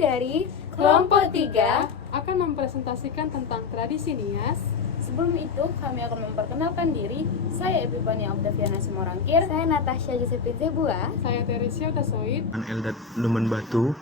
dari kelompok 3 akan mempresentasikan tentang tradisi Nias. Sebelum itu, kami akan memperkenalkan diri. Saya Epifania Octaviana Simorangkir. Saya Natasha Josephine Zebua. Saya Teresia Utasoid. Eldad Lumen Batu.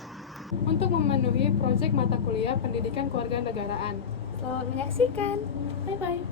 Untuk memenuhi proyek mata kuliah Pendidikan Kewarganegaraan. Selamat menyaksikan. Bye-bye.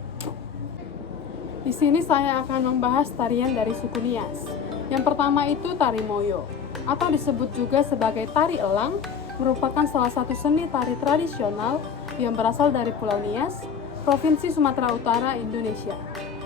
Di sini saya akan membahas tarian dari suku Nias. Yang pertama itu tari moyo, atau disebut juga sebagai tari elang, merupakan salah satu seni tari tradisional yang berasal dari Pulau Nias, Provinsi Sumatera Utara, Indonesia.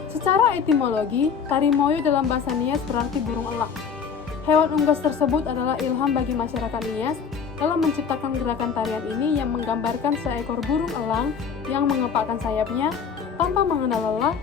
Secara etimologi, tari moyo dalam bahasa Nias berarti burung elang. Hewan unggas tersebut adalah ilham bagi masyarakat Nias dalam menciptakan gerakan tarian ini yang menggambarkan seekor burung elang yang mengepakkan sayapnya tanpa mengenal lelah,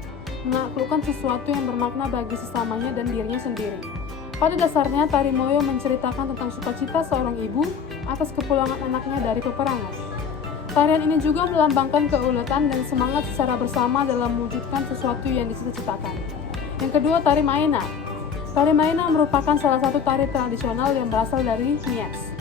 menaklukkan sesuatu yang bermakna bagi sesamanya dan dirinya sendiri. Pada dasarnya, tari moyo menceritakan tentang sukacita seorang ibu atas kepulangan anaknya dari peperangan. Tarian ini juga melambangkan keuletan dan semangat secara bersama dalam mewujudkan sesuatu yang dicita-citakan. Yang kedua, tari maena. Tari maena merupakan salah satu tari tradisional yang berasal dari Nias.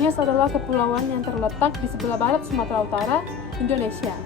Nias adalah kepulauan yang terletak di sebelah barat Sumatera Utara, Indonesia.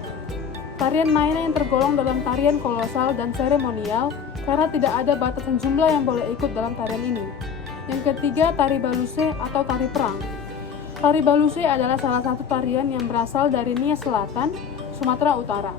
Tarian maena yang tergolong dalam tarian kolosal dan seremonial karena tidak ada batasan jumlah yang boleh ikut dalam tarian ini. Yang ketiga, tari baluse atau tari perang. Tari baluse adalah salah satu tarian yang berasal dari Nias Selatan, Sumatera Utara.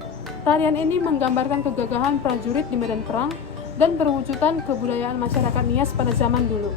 Tarian ini menggambarkan kegagahan prajurit di medan perang dan perwujudan kebudayaan masyarakat Nias pada zaman dulu.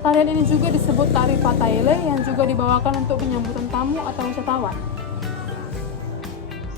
Tarian ini juga disebut tari pataile yang juga dibawakan untuk penyambutan tamu atau wisatawan.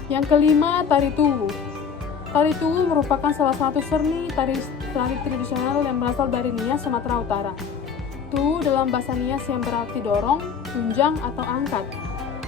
Yang kelima, tari tuwu. Tari tuwu merupakan salah satu seni tari tradisional yang berasal dari Nias, Sumatera Utara. Tuwu dalam bahasa Nias yang berarti dorong, tunjang, atau angkat.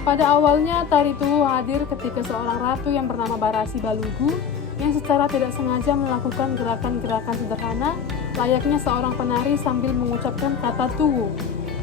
Pada awalnya, tari tuwu hadir ketika seorang ratu yang bernama Barasi Balugu yang secara tidak sengaja melakukan gerakan-gerakan sederhana layaknya seorang penari sambil mengucapkan kata tuwu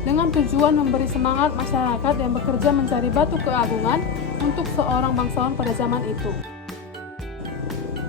dengan tujuan memberi semangat masyarakat yang bekerja mencari batu keagungan untuk seorang bangsawan pada zaman itu.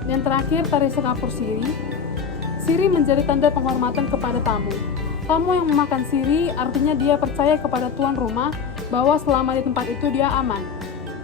Yang terakhir, tari sekapur siri. Siri menjadi tanda penghormatan kepada tamu. Tamu yang memakan siri artinya dia percaya kepada tuan rumah bahwa selama di tempat itu dia aman.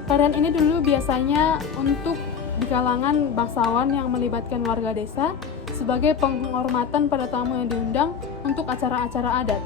Tarian ini dulu biasanya untuk di kalangan bangsawan yang melibatkan warga desa sebagai penghormatan pada tamu yang diundang untuk acara-acara adat.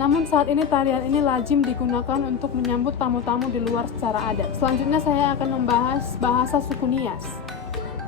Namun saat ini tarian ini lazim digunakan untuk menyambut tamu-tamu di luar secara adat. Selanjutnya saya akan membahas bahasa suku Nias.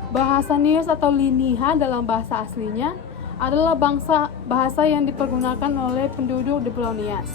Bahasa Nias atau Liniha dalam bahasa aslinya adalah bahasa yang dipergunakan oleh penduduk di Pulau Nias.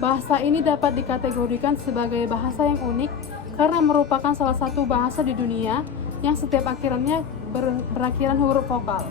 Bahasa ini dapat dikategorikan sebagai bahasa yang unik karena merupakan salah satu bahasa di dunia yang setiap akhirannya berakhiran huruf vokal.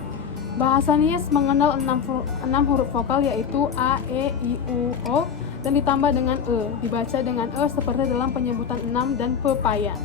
Bahasa Nias mengenal 6 huruf vokal yaitu A, E, I, U, O dan ditambah dengan E, dibaca dengan E seperti dalam penyebutan 6 dan pepaya.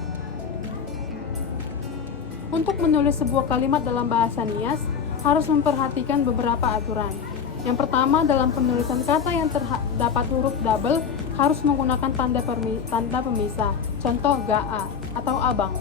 Untuk menulis sebuah kalimat dalam bahasa Nias, harus memperhatikan beberapa aturan. Yang pertama, dalam penulisan kata yang terdapat huruf double harus menggunakan tanda pemisah, contoh GA atau abang.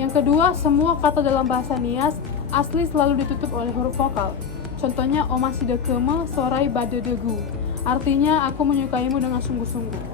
Yang kedua, semua kata dalam bahasa Nias asli selalu ditutup oleh huruf vokal. Contohnya Oma sidekeme sorai badedegu, artinya aku menyukaimu dengan sungguh-sungguh.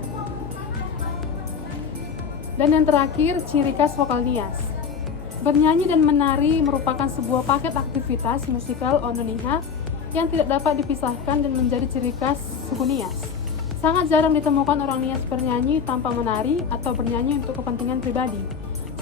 Dan yang terakhir, ciri khas vokal Nias. Bernyanyi dan menari merupakan sebuah paket aktivitas musikal ononiha yang tidak dapat dipisahkan dan menjadi ciri khas suku Nias. Sangat jarang ditemukan orang Nias bernyanyi tanpa menari atau bernyanyi untuk kepentingan pribadi.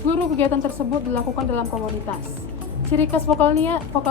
Seluruh kegiatan tersebut dilakukan dalam komunitas. Ciri khas vokal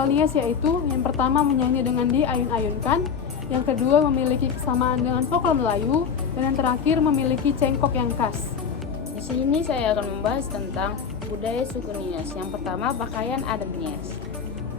Nias yaitu yang pertama menyanyi dengan diayun-ayunkan, yang kedua memiliki kesamaan dengan vokal Melayu, dan yang terakhir memiliki cengkok yang khas. Di sini saya akan membahas tentang budaya suku Nias. Yang pertama, pakaian adat Nias.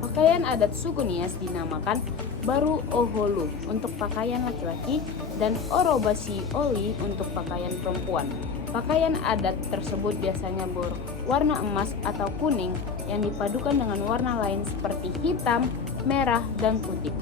Pakaian adat suku Nias dinamakan baru oholu untuk pakaian laki-laki dan orobasi oli untuk pakaian perempuan. Pakaian adat tersebut biasanya berwarna emas atau kuning yang dipadukan dengan warna lain seperti hitam, merah, dan putih.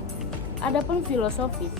Adapun filosofis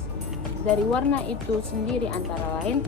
dari warna itu sendiri antara lain,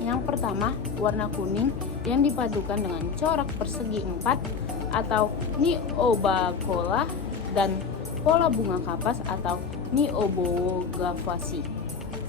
yang pertama, warna kuning yang dipadukan dengan corak persegi 4 atau niobacola dan pola bunga kapas atau niobogavasi.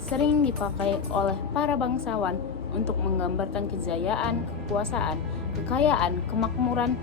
Sering dipakai oleh para bangsawan untuk menggambarkan kejayaan, kekuasaan, kekayaan, kemakmuran,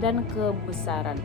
dan kebesaran.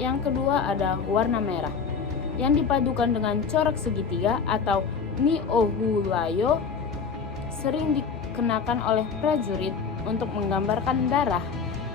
Yang kedua ada warna merah, yang dipadukan dengan corak segitiga atau niohulayo, sering dikenakan oleh prajurit untuk menggambarkan darah,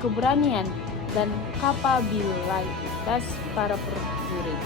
keberanian, dan kapabilitas para prajurit.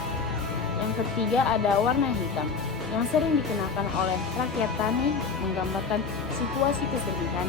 Yang ketiga ada warna hitam, yang sering dikenakan oleh rakyat tani, menggambarkan situasi kesedihan,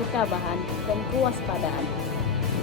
ketabahan, dan kewaspadaan.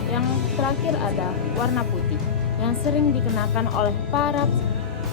Yang terakhir ada warna putih, yang sering dikenakan oleh para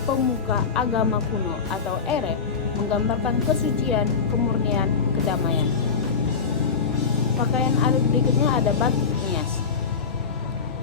pemuka agama kuno atau ere, menggambarkan kesucian, kemurnian, kedamaian. Pakaian adat berikutnya ada batik Nias.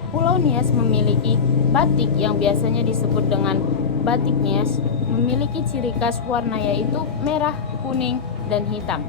Pulau Nias memiliki batik yang biasanya disebut dengan batik Nias, memiliki ciri khas warna yaitu merah, kuning, dan hitam.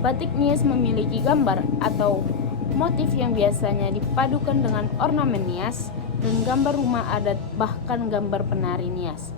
Batik Nias memiliki gambar atau motif yang biasanya dipadukan dengan ornamen Nias dan gambar rumah adat, bahkan gambar penari Nias.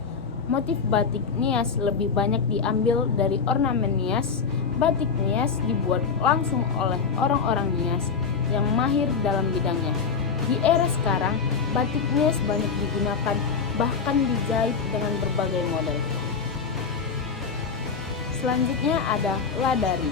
Motif batik Nias lebih banyak diambil dari ornamen Nias. Batik Nias dibuat langsung oleh orang-orang Nias yang mahir dalam bidangnya. Di era sekarang, batik Nias banyak digunakan, bahkan dijahit dengan berbagai model. Selanjutnya ada ladari.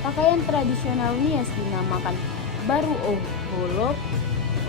Pakaian tradisional Nias dinamakan baru oholo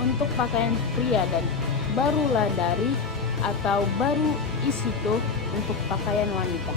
untuk pakaian pria dan baru ladari atau baru isito untuk pakaian wanita.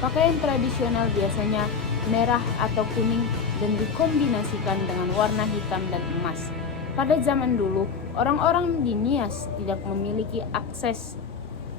Pakaian tradisional biasanya merah atau kuning dan dikombinasikan dengan warna hitam dan emas. Pada zaman dulu, orang-orang di Nias tidak memiliki akses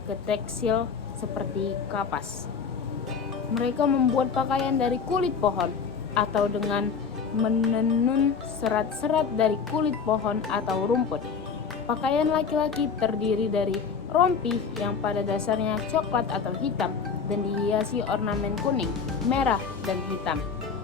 ke tekstil seperti kapas. Mereka membuat pakaian dari kulit pohon atau dengan menenun serat-serat dari kulit pohon atau rumput. Pakaian laki-laki terdiri dari rompi yang pada dasarnya coklat atau hitam dan dihiasi ornamen kuning, merah, dan hitam.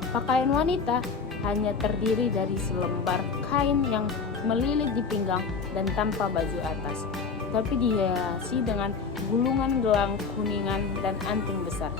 Pakaian wanita hanya terdiri dari selembar kain yang melilit di pinggang dan tanpa baju atas, tapi dihiasi dengan gulungan gelang kuningan dan anting besar.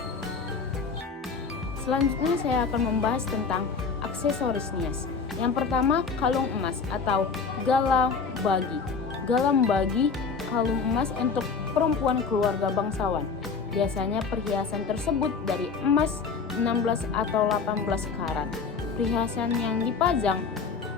Selanjutnya saya akan membahas tentang aksesoris Nias. Yang pertama, kalung emas atau galambagi. Galambagi, kalung emas untuk perempuan keluarga bangsawan. Biasanya perhiasan tersebut dari emas 16 atau 18 karat. Perhiasan yang dipajang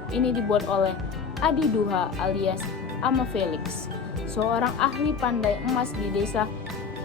ini dibuat oleh Adi Duha alias Ama Felix, seorang ahli pandai emas di desa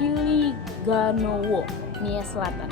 Hiliganowo, Nias Selatan.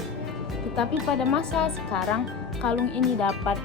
Tetapi pada masa sekarang, kalung ini dapat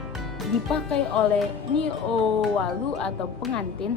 dipakai oleh Niowalu atau pengantin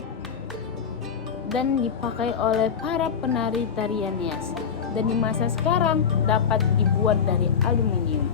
dan dipakai oleh para penari tarian Nias, dan di masa sekarang dapat dibuat dari aluminium.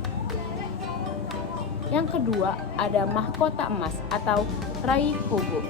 Yang kedua ada mahkota emas atau raihogo.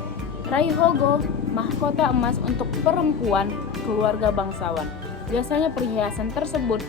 Raihogo, mahkota emas untuk perempuan keluarga bangsawan. Biasanya perhiasan tersebut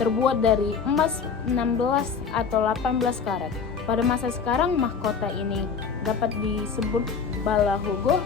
terbuat dari emas 16 atau 18 karat. Pada masa sekarang mahkota ini dapat disebut balahogo,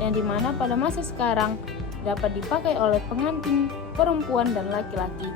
yang dimana pada masa sekarang dapat dipakai oleh pengantin perempuan dan laki-laki,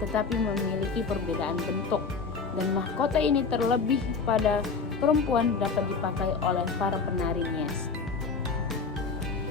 tetapi memiliki perbedaan bentuk. Dan mahkota ini terlebih pada perempuan dapat dipakai oleh para penari Nias.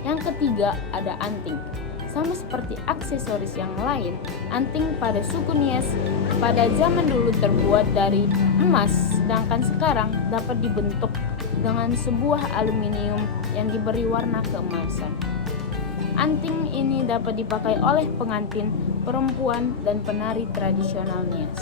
Yang ketiga ada anting. Sama seperti aksesoris yang lain, anting pada suku Nias pada zaman dulu terbuat dari emas, sedangkan sekarang dapat dibentuk dengan sebuah aluminium yang diberi warna keemasan. Anting ini dapat dipakai oleh pengantin, perempuan, dan penari tradisional Nias.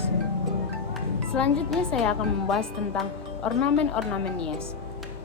Selanjutnya saya akan membahas tentang ornamen-ornamen Nias.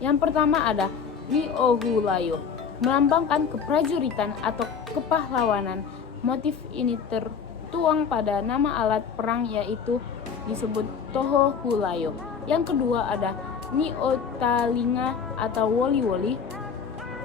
Yang pertama ada niohulayo, melambangkan keprajuritan atau kepahlawanan. Motif ini tertuang pada nama alat perang yaitu disebut toho hulayo. Yang kedua ada niotalinga atau woli-woli,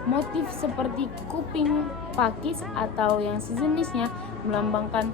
motif seperti kuping pakis atau yang sejenisnya, melambangkan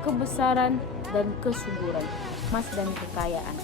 kebesaran dan kesuburan, emas dan kekayaan.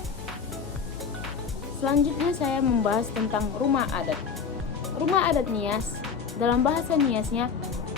Selanjutnya saya membahas tentang rumah adat. Rumah adat Nias, dalam bahasa Niasnya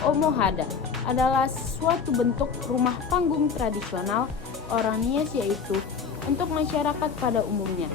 omohada, adalah suatu bentuk rumah panggung tradisional orang Nias, yaitu untuk masyarakat pada umumnya.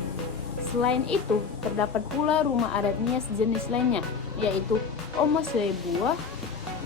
Selain itu, terdapat pula rumah adat Nias jenis lainnya, yaitu Omo Sebua,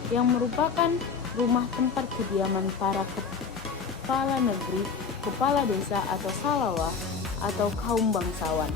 yang merupakan rumah tempat kediaman para kepala negeri, kepala desa atau salawah, atau kaum bangsawan.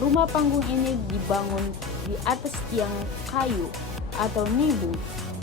Rumah panggung ini dibangun di atas tiang kayu atau nibu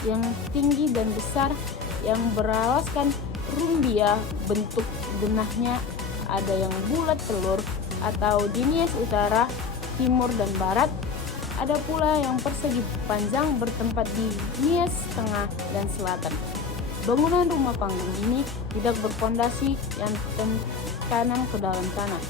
yang tinggi dan besar yang beralaskan rumbia. Bentuk denahnya ada yang bulat telur atau di Nias Utara, Timur, dan Barat. Ada pula yang persegi panjang bertempat di Nias Tengah dan Selatan. Bangunan rumah panggung ini tidak berpondasi yang tanam ke dalam tanah,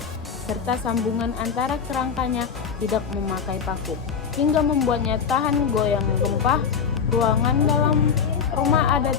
serta sambungan antara kerangkanya tidak memakai paku, hingga membuatnya tahan goyang gempa. Ruangan dalam rumah adat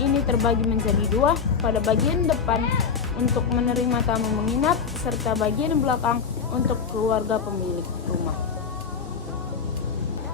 ini terbagi menjadi dua, pada bagian depan untuk menerima tamu menginap, serta bagian belakang untuk keluarga pemilik rumah.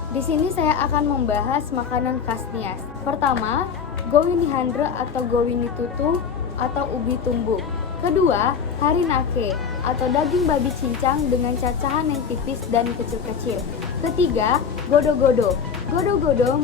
Di sini saya akan membahas makanan khas Nias. Pertama, gowini handre atau gowini tutu atau ubi tumbuk. Kedua, harinake atau daging babi cincang dengan cacahan yang tipis dan kecil-kecil. Ketiga, godo-godo. Godo-godo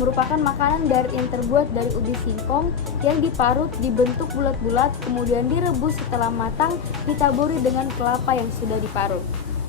merupakan makanan yang terbuat dari ubi singkong yang diparut, dibentuk bulat-bulat, kemudian direbus. Setelah matang ditaburi dengan kelapa yang sudah diparut.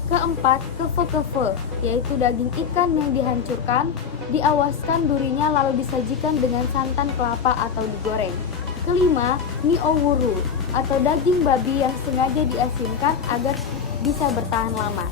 Keempat, kefe-kefe, yaitu daging ikan yang dihancurkan, diawaskan durinya lalu disajikan dengan santan kelapa atau digoreng. Kelima, niowuru atau daging babi yang sengaja diasinkan agar bisa bertahan lama.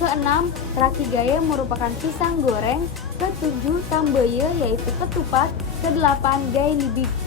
Keenam, rakigaya merupakan pisang goreng. Ketujuh, tambeye yaitu ketupat. Kedelapan, gai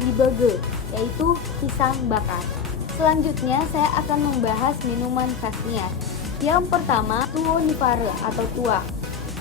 libege yaitu pisang bakar. Selanjutnya saya akan membahas minuman khas Nias. Yang pertama, tuo nipare atau tuak.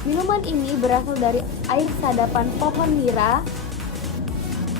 Minuman ini berasal dari air sadapan pohon nira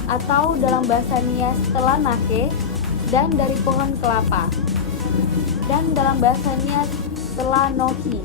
atau dalam bahasa Nias telanake, dan dari pohon kelapa, dan dalam bahasa Nias telanoki,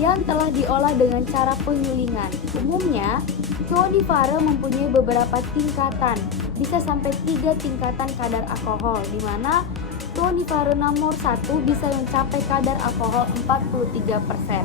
yang telah diolah dengan cara penyulingan. Umumnya, tuo nipare mempunyai beberapa tingkatan, bisa sampai 3 tingkatan kadar alkohol, di mana tuo nipare nomor 1 bisa mencapai kadar alkohol 43%.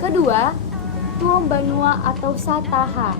Kedua, tuo banua atau sataha.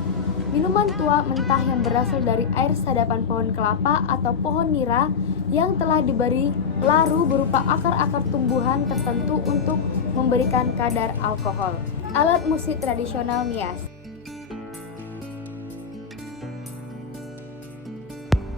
Minuman tua mentah yang berasal dari air sadapan pohon kelapa atau pohon nira yang telah diberi laru berupa akar-akar tumbuhan tertentu untuk memberikan kadar alkohol. Alat musik tradisional Nias.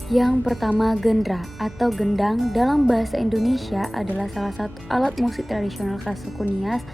Yang pertama, gendra atau gendang dalam bahasa Indonesia adalah salah satu alat musik tradisional khas suku Nias,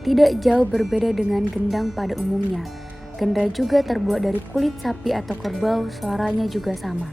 tidak jauh berbeda dengan gendang pada umumnya. Gendra juga terbuat dari kulit sapi atau kerbau, suaranya juga sama.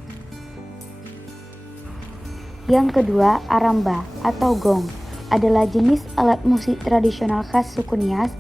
Yang kedua, aramba atau gong adalah jenis alat musik tradisional khas suku Nias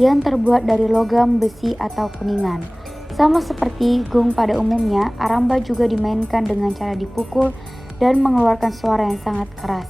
yang terbuat dari logam, besi, atau kuningan. Sama seperti gong pada umumnya, aramba juga dimainkan dengan cara dipukul dan mengeluarkan suara yang sangat keras.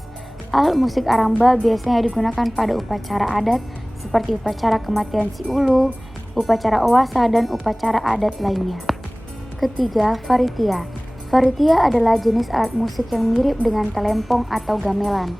Alat musik aramba biasanya digunakan pada upacara adat seperti upacara kematian si ulu, upacara owasa, dan upacara adat lainnya. Ketiga, faritia. Faritia adalah jenis alat musik yang mirip dengan telempong atau gamelan.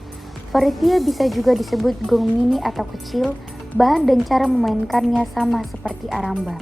Faritia bisa juga disebut gong mini atau kecil, bahan dan cara memainkannya sama seperti aramba.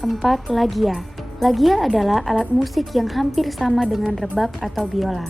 4. Lagia. Lagia adalah alat musik yang hampir sama dengan rebab atau biola.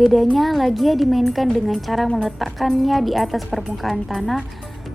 Bedanya, lagia dimainkan dengan cara meletakkannya di atas permukaan tanah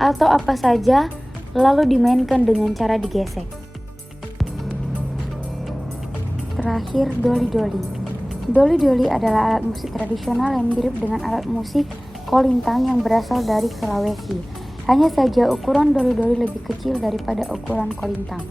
atau apa saja, lalu dimainkan dengan cara digesek. Terakhir, doli-doli. Doli-doli adalah alat musik tradisional yang mirip dengan alat musik kolintang yang berasal dari Sulawesi. Hanya saja ukuran doli-doli lebih kecil daripada ukuran kolintang.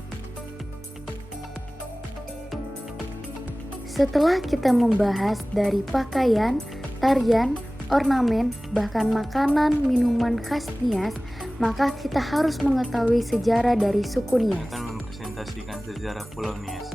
Setelah kita membahas dari pakaian, tarian, ornamen, bahkan makanan, minuman khas Nias, maka kita harus mengetahui sejarah dari suku Nias. Akan mempresentasikan sejarah Pulau Nias.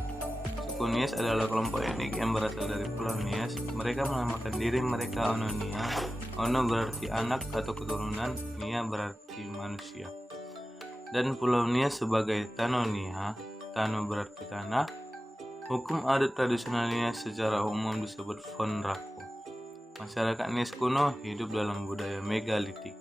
Suku Nias adalah kelompok etnik yang berasal dari Pulau Nias. Mereka menamakan diri mereka Ono Nia. Ono berarti anak atau keturunan, Nia berarti manusia. Dan Pulau Nias sebagai Tanonia. Tano berarti tanah. Hukum adat tradisional Nias secara umum disebut Fonrako. Masyarakat Nias kuno hidup dalam budaya megalitik.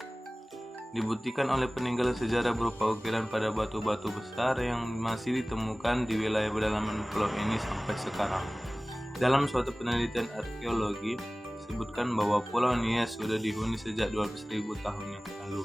Dibuktikan oleh peninggalan sejarah berupa ukiran pada batu-batu besar yang masih ditemukan di wilayah pedalaman pulau ini sampai sekarang. Dalam suatu penelitian arkeologi, disebutkan bahwa Pulau Nias sudah dihuni sejak 12.000 tahun yang lalu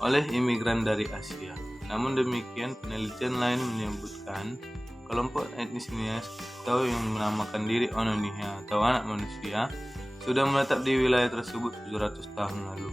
oleh imigran dari Asia. Namun demikian, penelitian lain menyebutkan kelompok etnis Nias atau yang menamakan diri Ononia atau anak manusia sudah menetap di wilayah tersebut 700 tahun lalu.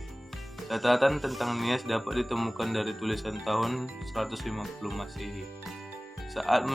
Catatan tentang Nias dapat ditemukan dari tulisan tahun 150 Masehi saat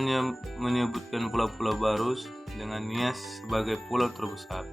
menyebutkan pulau-pulau baru dengan Nias sebagai pulau terbesar.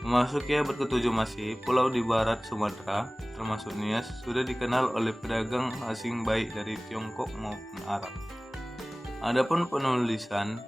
Memasuki abad ke-7 Masehi, pulau di barat Sumatera termasuk Nias sudah dikenal oleh pedagang asing baik dari Tiongkok maupun Arab. Adapun penulisan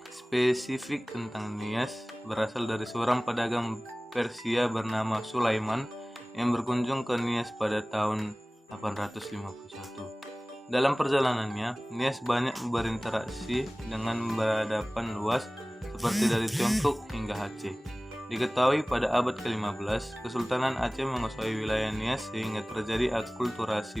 spesifik tentang Nias berasal dari seorang pedagang Persia bernama Sulaiman yang berkunjung ke Nias pada tahun 851. Dalam perjalanannya, Nias banyak berinteraksi dengan peradaban luas seperti dari Tiongkok hingga Aceh. Diketahui pada abad ke-15, Kesultanan Aceh menguasai wilayah Nias sehingga terjadi akulturasi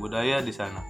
budaya di sana.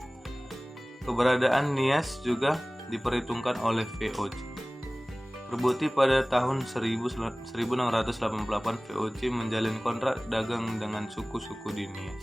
Keberadaan Nias juga diperhitungkan oleh VOC. Terbukti pada tahun 1688 VOC menjalin kontrak dagang dengan suku-suku di Nias.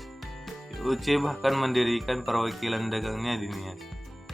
VOC bahkan mendirikan perwakilan dagangnya di Nias,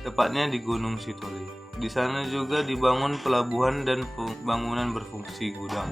tepatnya di Gunung Sitoli. Di sana juga dibangun pelabuhan dan bangunan berfungsi gudang.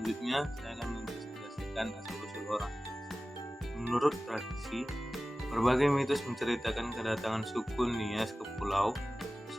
Selanjutnya, saya akan menjelaskan asal-usul orang. Menurut tradisi, berbagai mitos menceritakan kedatangan suku Nias ke pulau.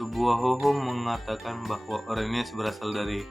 Sebuah hoho mengatakan bahwa orang Nias berasal dari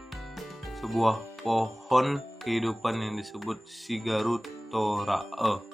sebuah pohon kehidupan yang disebut Sigarutorae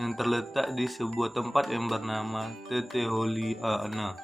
yang terletak di sebuah tempat yang bernama Teteholiana.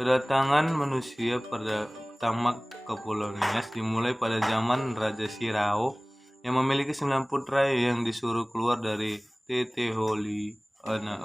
Kedatangan manusia pertama ke Pulau Nias dimulai pada zaman Raja Sirao yang memiliki 9 putra yang disuruh keluar dari Teteholiana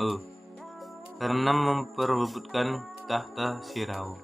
karena memperebutkan tahta Sirao.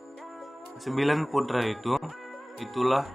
9 putra itulah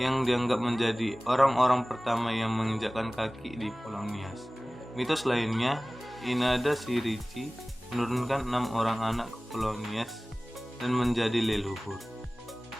yang dianggap menjadi orang-orang pertama yang menginjakkan kaki di Pulau Nias. Mitos lainnya, Inada Sirici menurunkan 6 orang anak ke Pulau Nias dan menjadi leluhur.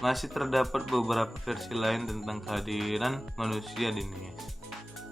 Masih terdapat beberapa versi lain tentang kehadiran manusia di Nias.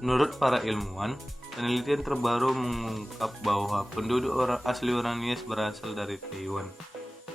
Menurut para ilmuwan, penelitian terbaru mengungkap bahwa penduduk asli orang Nias berasal dari Taiwan.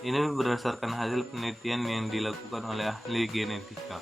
Ini berdasarkan hasil penelitian yang dilakukan oleh ahli genetika,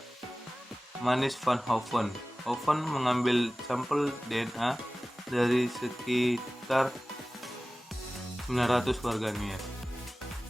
Manis van Hoven. Hoven mengambil sampel DNA dari sekitar 900 warga Nias.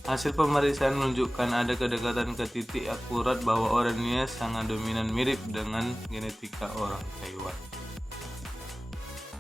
Hasil pemeriksaan menunjukkan ada kedekatan ke titik akurat bahwa orang Nias sangat dominan mirip dengan genetika orang Taiwan.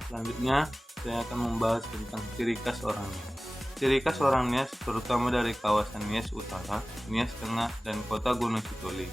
Selanjutnya, saya akan membahas tentang ciri khas orang Nias. Ciri khas orang Nias terutama dari kawasan Nias Utara, Nias Tengah, dan kota Gunung Sitoli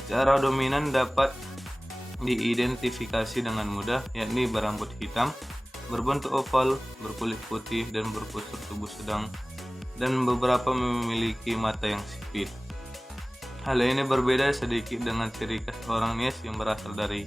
secara dominan dapat diidentifikasi dengan mudah, yakni berambut hitam, berbentuk oval, berkulit putih, dan berpostur tubuh sedang, dan beberapa memiliki mata yang sipit. Hal ini berbeda sedikit dengan ciri khas orang Nias yang berasal dari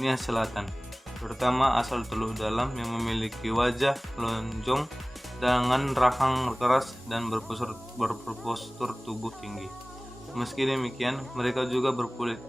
Nias Selatan, terutama asal Teluh Dalam yang memiliki wajah lonjong dengan rahang keras dan berpostur tubuh tinggi. Meski demikian, mereka juga berkulit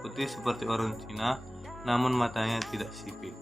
putih seperti orang Cina, namun matanya tidak sipit.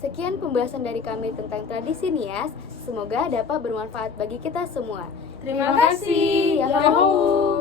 Sekian pembahasan dari kami tentang tradisi Nias. Semoga dapat bermanfaat bagi kita semua. Terima kasih. Yahoo!